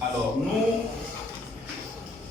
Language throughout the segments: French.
Alors, nous,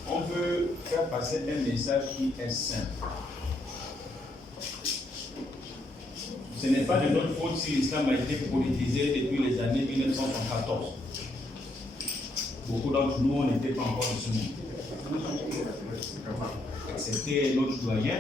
on veut faire passer un message qui est simple. Ce n'est pas de notre faute si l'islam a été politisé depuis les années 1974. Beaucoup d'entre nous, on n'était pas encore de ce monde. C'était notre doyen,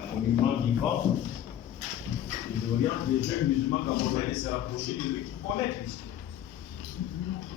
un monument vivant. Il oriente les jeunes musulmans camerounais se rapprocher de lui qui connaissent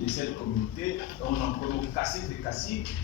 l'histoire de cette communauté. On en cacique de cacique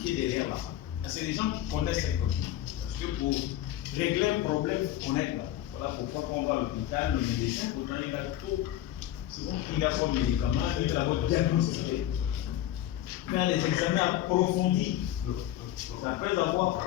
qui est derrière là. C'est les gens qui connaissent cette communauté. Parce que pour régler un problème, il faut connaître là. Voilà pourquoi quand on va à l'hôpital, le médecin, pourtant il a tout. C'est bon qu'il a son médicament, il a votre diagnostic. Faire des examens approfondis. Après avoir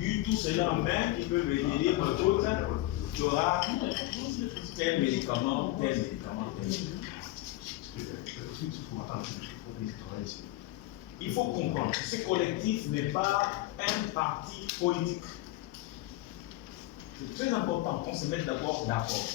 eu tout cela en main, il peut venir dire tu auras tel médicament, tel médicament, tel médicament. Il faut comprendre que ce collectif n'est pas un parti politique. C'est très important qu'on se mette d'abord d'accord.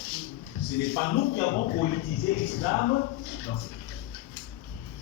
Ce n'est pas nous qui avons politisé l'islam dans ce pays.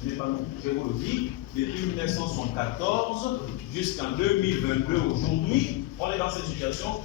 Ce n'est pas nous. Je vous le dis, depuis 1974 jusqu'en 2022, aujourd'hui, on est dans cette situation.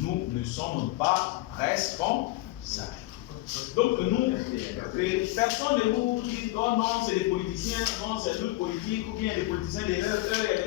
Nous ne sommes pas responsables. Donc nous, personne ne nous dit oh non, c'est des politiciens, non, c'est d'autres politiques, ou bien des politiciens, des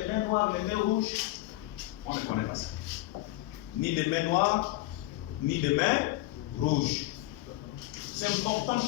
mains noires, des mains rouges. On ne connaît pas ça. Ni des mains noires, ni des mains rouges. C'est important.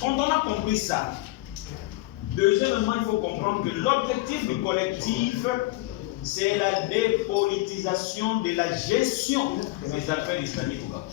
Quand on a compris ça, deuxièmement, il faut comprendre que l'objectif du collectif, c'est la dépolitisation de la gestion des affaires islamiques au Gabon.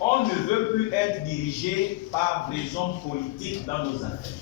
On ne veut plus être dirigé par des hommes politiques dans nos affaires.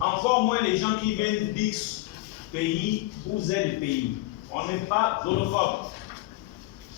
Encore moins les gens qui viennent d'X pays ou Z pays. On n'est pas xénophobe.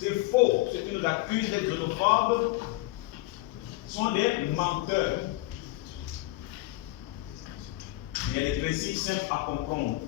C'est faux. Ceux qui nous accusent d'être xénophobes sont des menteurs. Il y a des principes simples à comprendre.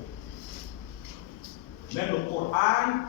Même le Coran,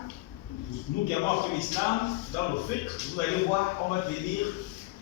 nous qui avons appris l'islam, dans le fiqh, vous allez voir, on va te dire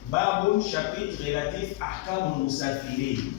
Baboun, chapitre relatif à Ahkam Musafiri.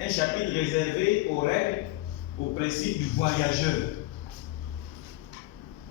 Un chapitre réservé aux règles, aux principes du voyageur.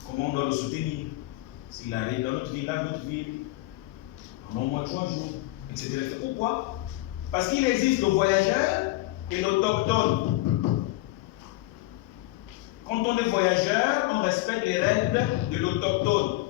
Comment on doit le soutenir? S'il arrive dans notre ville, en au moins 3 jours, etc. Pourquoi? Parce qu'il existe le voyageur et l'autochtone. Quand on est voyageur, on respecte les règles de l'autochtone.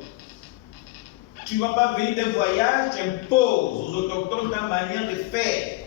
Tu ne vas pas venir d'un voyage, tu imposes aux autochtones ta manière de faire.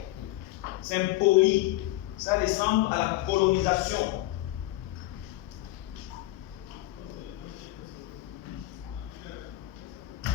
C'est impoli. Ça ressemble à la colonisation.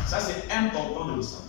Ça, c'est important de le savoir.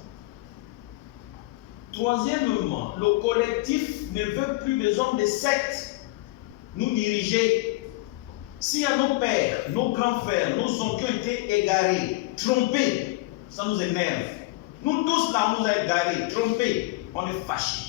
Troisièmement, le collectif ne veut plus des hommes de secte nous diriger. Si à nos pères, nos grands frères, nos oncles ont été égarés, trompés, ça nous énerve. Nous tous là, nous a égarés, trompés, on est fâchés.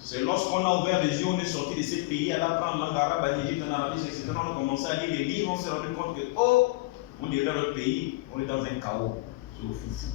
C'est lorsqu'on a ouvert les yeux, on est sorti de ces pays, à apprendre langue arabe, en Égypte, en Arabie, etc. On a commencé à lire les livres, on s'est rendu compte que, oh, on est dans notre pays, on est dans un chaos. C'est le foufou.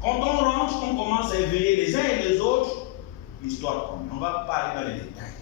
Quand on rentre, on commence à éveiller les uns et les autres, l'histoire commence. On ne va pas aller dans les détails.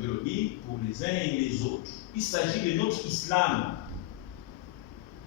Je le dis pour les uns et les autres. Il s'agit de notre islam.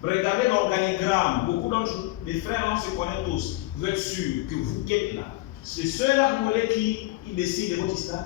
Regardez l'organigramme. Beaucoup d'entre les frères, on se connaît tous. Vous êtes sûrs que vous qui êtes là. C'est ceux-là que vous voulez qui décident de votre islam.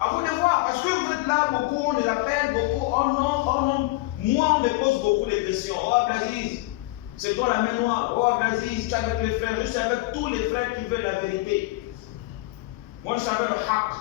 À vous de voir, parce que vous êtes là, beaucoup, on les appelle, beaucoup, oh non. Moi, on me pose beaucoup de questions. Oh Abdelaziz, c'est toi la main noire. Oh Abdelaziz, tu es avec les frères. Je suis avec tous les frères qui veulent la vérité. Moi, je suis avec le haq.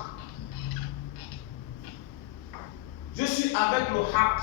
Je suis avec le haq.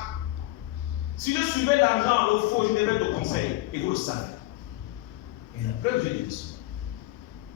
Si je suivais l'argent, le faux, je devais te conseiller. Et vous le savez. Et la preuve, je dis ça.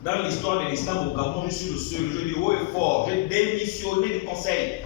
Dans l'histoire de l'islam au Gabon, je suis le seul. Je dis haut et fort. J'ai démissionné du conseil.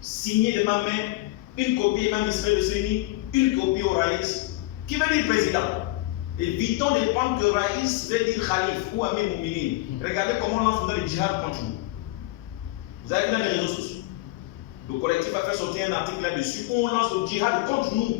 Signé de ma main, une copie Imam Ismaël de Séni, une copie au Raïs. Qui veut dire président? Évitons de prendre que Raïs veut dire Khalif ou Amir Mouminin. Regardez comment on lance le djihad contre nous. Vous avez vu dans les réseaux sociaux. Le collectif a fait sortir un article là-dessus où on lance le djihad contre nous.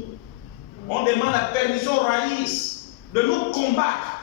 On demande la permission au Raïs de nous combattre.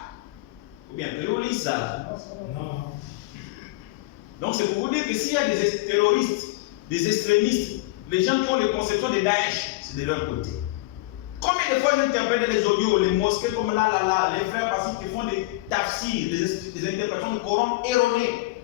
Ou bien, terroriste ça. Non. Donc c'est pour vous dire que s'il y a des terroristes, des extrémistes, les gens qui ont les conceptions de Daesh, c'est de leur côté. Combien de fois j'interprète les audios, les mosquées comme là, les frères parce qu'ils font des tafsirs, des interprétations du Coran erronées.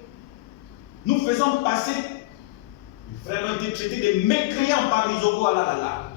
Nous faisons passer, les frères ont été traités de mécréants par les Ogo là.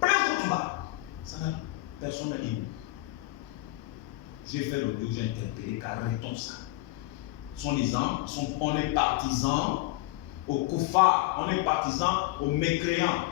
Plein de combat. Ça n'a personne n'a dit. J'ai fait l'audio, j'ai interpellé, qu'arrêtons ça. On est partisans au Koufa, on est partisans aux mécréants.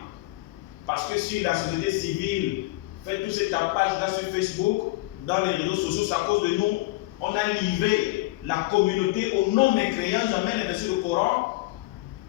Parce que si la société civile fait tous ces tapages là sur Facebook, dans les réseaux sociaux, c'est à cause de nous. On a livré la communauté aux non-mécréants, jamais investi le Coran,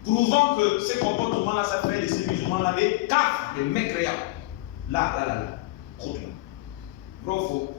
prouvant que ces comportements-là, ça fait de ces musulmans-là des cas de mécréants. Là. Trop là. Gros faux.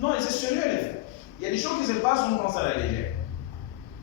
Non, c'est sérieux, les frères. Il y a des choses qui se passent, on prend ça à la légère.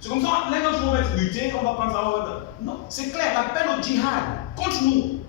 C'est comme ça, là, quand on va être buté, on va prendre ça. Non, c'est clair, l'appel au djihad contre nous.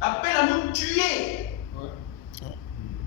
Appel à nous tuer. Ouais.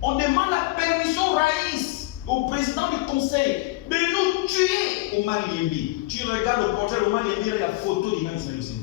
On demande la permission Raïs, au président du conseil, de nous tuer. Omar Liembi. Tu regardes le portrait d'Omar Liembi, il y a la photo d'Imam Ismail aussi.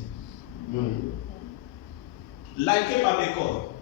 Liké par mes corps.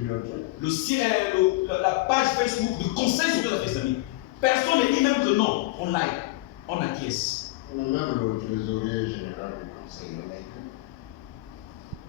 La page Facebook du Conseil supérieur de la islamique. Personne ne dit même que non, on like, on acquiesce. Même le trésorier général du Conseil de like.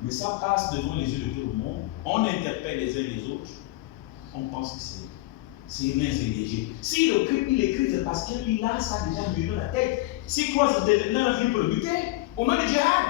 Mais ça passe devant les yeux de tout le monde. On interpelle les uns les autres. On pense que c'est rien, c'est léger. Si il écrit, c'est parce qu'il a ça déjà mieux dans la tête. S'il croise l'un film pour le buter, au nom du djihad.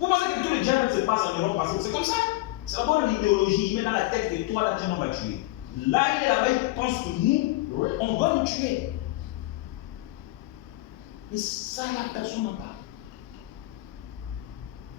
Vous pensez que tout le djihad se passe en Europe parce que c'est comme ça? C'est d'abord l'idéologie, il met dans la tête que toi, là, tu m'as tué. Là, il est là-bas, il pense que nous, oui, on va nous tuer. Mais ça, la personne n'en parle.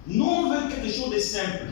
Nous, on veut quelque chose de simple.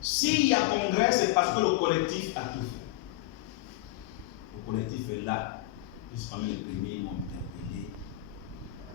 S'il y a congrès, c'est parce que le collectif a tout fait. Le collectif est là. Ils sont les premiers, ils m'ont interpellé.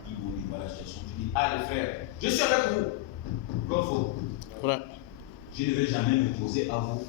Ils m'ont dit, voilà la situation. Je dis, les frères, je suis avec vous. Bon, faux. Voilà. Je ne vais jamais me poser à vous.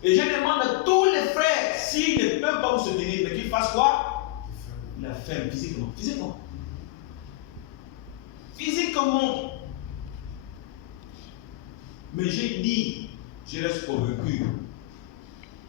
Et je demande à tous les frères, s'ils ne peuvent pas vous soutenir, mais qu'ils fassent quoi? La ferme, physiquement. Physiquement. Mais j'ai dit, je reste convaincu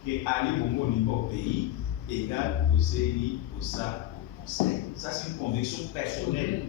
que Ali Bongo Nimba au pays égale au CNI, au SAC, au Conseil. Ça, c'est une conviction personnelle.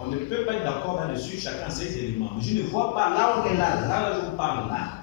On ne peut pas être d'accord là-dessus, chacun ses éléments. Mais je ne vois pas là où on est là je vous parle là.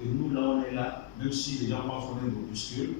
Et nous, là, on est là, même si les gens pensent qu'on est un groupuscule.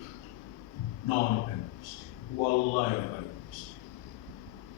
Non, on n'est pas un groupuscule. Wallah, il n'y a pas de groupuscule.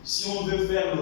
Si on veut faire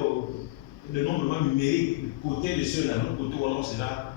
le nombre numérique, du côté de ceux-là, de l'autre côté, Wallah, c'est là,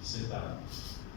c'est pas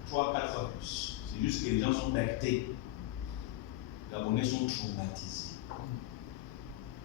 3, 4 fois plus. C'est juste que les gens sont d'actés. Les Gabonais sont traumatisés.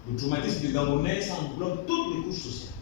Le traumatisme du Gabonais, ça englobe toutes les couches sociales.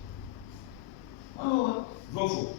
Ah ouais, vrai ou faux?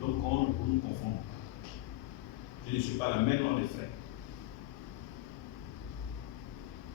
Donc on ne peut nous confondre pas. Je ne suis pas la même nom des frères.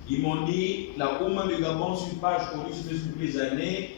Ils m'ont dit, la Ouma du Gabon, sur une page connue sur Facebook les années,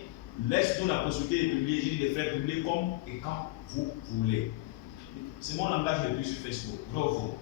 laisse-nous la possibilité de publier. J'ai dit, les frères, publier comme et quand vous voulez. C'est mon langage le plus sur Facebook. Vrai ou faux?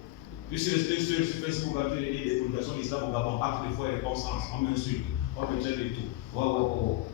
Puis sur Facebook, quand tu lis des publications d'islam au Gabon, après des fois, il y a des consensus, on m'insulte, on me traite et tout. Oh.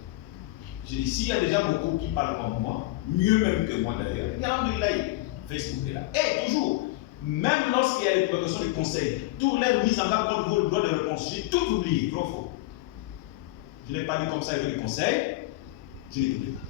J'ai dit, s'il y a déjà beaucoup qui parlent comme moi, mieux même que moi d'ailleurs, regardez, Facebook est là. Et toujours, même lorsqu'il y a les publications du conseil, toutes les mises en garde contre vos droits de réponse, j'ai tout oublié, trop faux. Je n'ai pas dit comme ça avec le conseil, je n'ai oublié pas.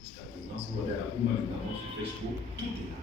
Jusqu'à présent, si vous regardez la Ouma notamment sur Facebook, tout est là.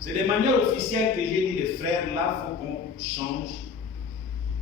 C'est de manière officielle que j'ai dit les frères, là, il faut qu'on change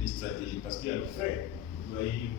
de stratégie. Parce qu'il y a le frère, vous voyez,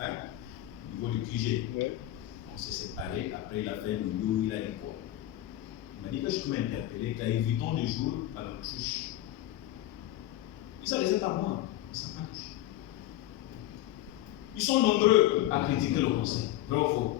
au niveau du QG, ouais. On s'est séparés, après il a fait le loup, il a dit quoi? Il m'a dit que je peux m'interpeller, car évitons de jouer à la touche. Ils sont les à moi, ils sont pas touche. Ils sont nombreux à critiquer le conseil. Vrai ou faux?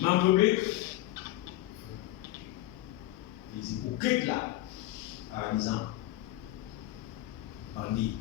Mais en public, les hypocrites là, en disant, bandits,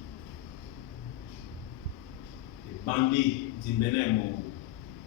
les bandits, les bénémots,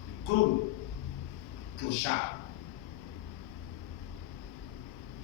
les clowns, les clochards.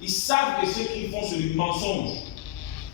Ils savent que ce qu'ils font, c'est du mensonge.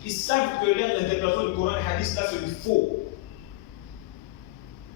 Ils savent que l'interprétation du Coran et Hadith, là, c'est du faux.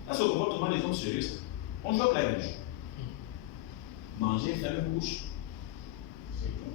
Là, c'est le comportement des hommes sérieux. On joue avec la religion. Manger, fermer la bouche. C'est tout.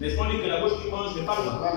N'est-ce pas, on dit que la bouche qui mange n'est pas le mal.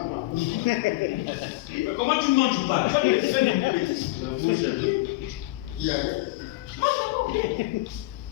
Mais comment tu manges ou pas? Tu vas lui faire des boulettes. La bouche, mange la bouche.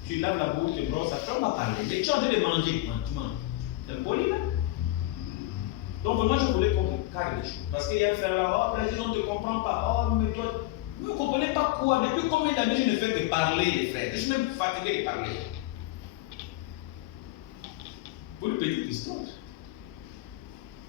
Tu laves la bouche, tu brosses, après on va parler. Mais tu es en train de manger quand tu manges. C'est un poli là. Donc moi je voulais qu'on carre les choses. Parce qu'il y a un frère là, oh, on ne te comprend pas. Oh, mais toi, vous ne comprenez pas quoi? Depuis combien d'années je ne fais que parler, les frères? Je suis même fatigué de parler. Pour une petite histoire.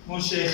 Mon cher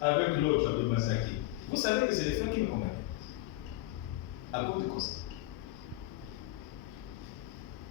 là, avec l'autre de Masaki, vous savez que c'est les frères qui me convainquent. À cause de quoi ça?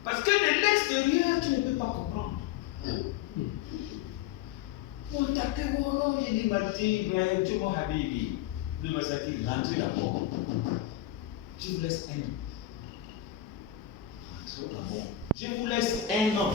Parce que de l'extérieur, tu ne peux pas comprendre. On t'a fait voir, j'ai dit, Mati, Ibrahim, tu m'as habibi. Le Masaki, rentrez d'abord. Je vous laisse un an. Je vous laisse un an.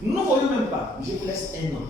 Nous ne voyons même pas. Je vous laisse un an.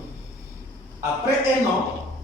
Après un an,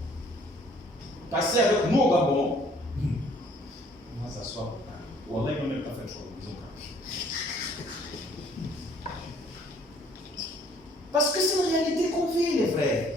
passer avec nous au Gabon, on va s'asseoir. Wallah, ils n'ont même pas fait le choix. Parce que c'est une réalité qu'on vit, les frères.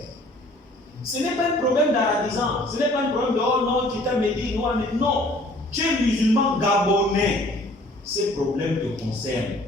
Ce n'est pas un problème d'arabisant. Ce n'est pas un problème de oh non, tu t'as médit, non. Tu es musulman gabonais. Ces problèmes te concernent.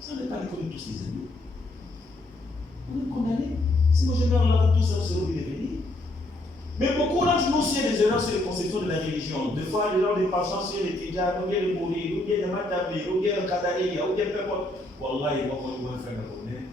Ça n'est pas le cas de tous les amis. On est condamné. Si moi je meurs là, tout ça serait obligé. Mais beaucoup d'entre nous ont des erreurs sur les conceptions de la religion. Des fois, les gens des patients sur les tidjans, ou bien les mourir, ou bien les matabis, ou bien le kadariya, ou bien peu importe. Wallah, il va falloir faire gabonais.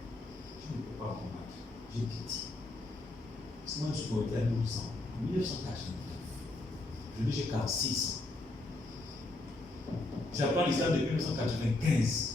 Je ne peux pas combattre. J'ai pitié. C'est moi je suis poète à 1900. En 1989. Je dis j'ai 46 ans. J'apprends l'islam depuis 1995.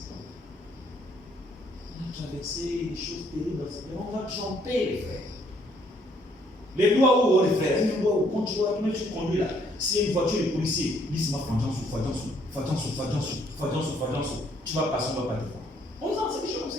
On a traversé des choses terribles dans ce pays. On va jumper, les frères. Les lois où on les fait, les lois où quand tu vois, même tu conduis là, si une voiture de policier, dis-moi, tu vas passer, on va pas te voir. On nous a enseigné des choses comme ça.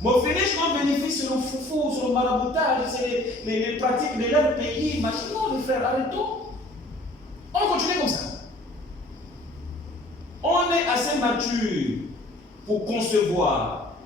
Mon finish, mon bénéfice sur le foufou, sur le maraboutage, c'est les pratiques de leur pays, machin. Non, les frères, arrêtons. On continue comme ça. On est assez mature pour concevoir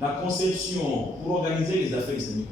la conception, pour organiser les affaires islamiques.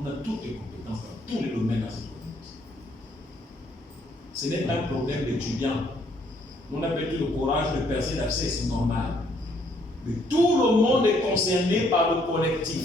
On a toutes les compétences dans tous les domaines dans cette organisation. Ce n'est pas un problème d'étudiant. On a perdu le courage de percer l'accès, c'est normal. Mais tout le monde est concerné par le collectif.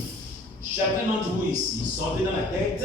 Chacun d'entre vous ici, sortez dans la tête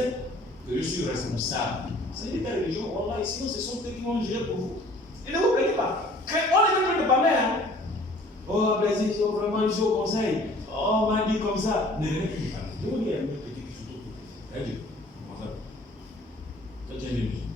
que je suis responsable. C'est l'état de religion, voilà, sinon ce sont eux qui vont gérer pour vous. Et ne vous plaignez pas. On est même de pas mal. Hein? Oh, Brésil, vraiment, je suis au conseil. Oh, on m'a dit comme ça. Ne venez plus parler. Je vous dis un petit qui surtout. Comment ça? Toi, tu es religion.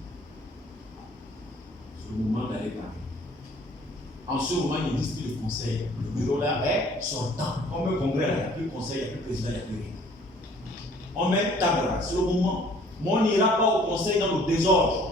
C'est le moment d'aller parler. En ce moment, il n'existe plus de conseil. Le bureau là est sortant. On met congrès là, il n'y a plus de conseil, il n'y a plus de président, il n'y a plus rien. On met table là, c'est le moment. Mais on n'ira pas au conseil dans le désordre.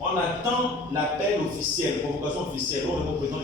On attend l'appel officiel, convocation officielle. On est au président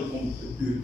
du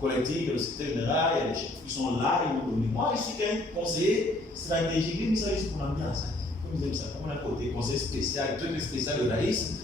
collectif, le secrétaire général, il y a des chefs qui sont là, ils vont donner. Moi, je suis qu'un conseiller stratégique, mais ça, c'est pour l'ambiance. Comme ils aiment ça, comme on a côté conseil spécial, très spécial de Raïs.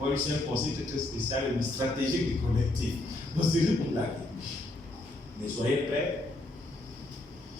Moi, je suis un conseiller très spécial, stratégique du collectif. Donc, c'est juste pour blaguer. Mais soyez prêts.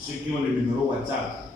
Ceux qui ont le numéro WhatsApp,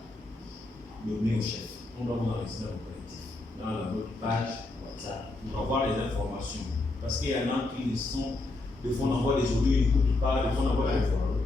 donnez au chef. On doit vous enregistrer dans le collectif. Dans notre page WhatsApp, pour avoir les informations. Parce qu'il y en a qui sont, des fois on envoie des audios, ils n'écoutent pas, des fois on envoie des informations.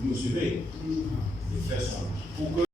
Vous me suivez? Les faits sont là.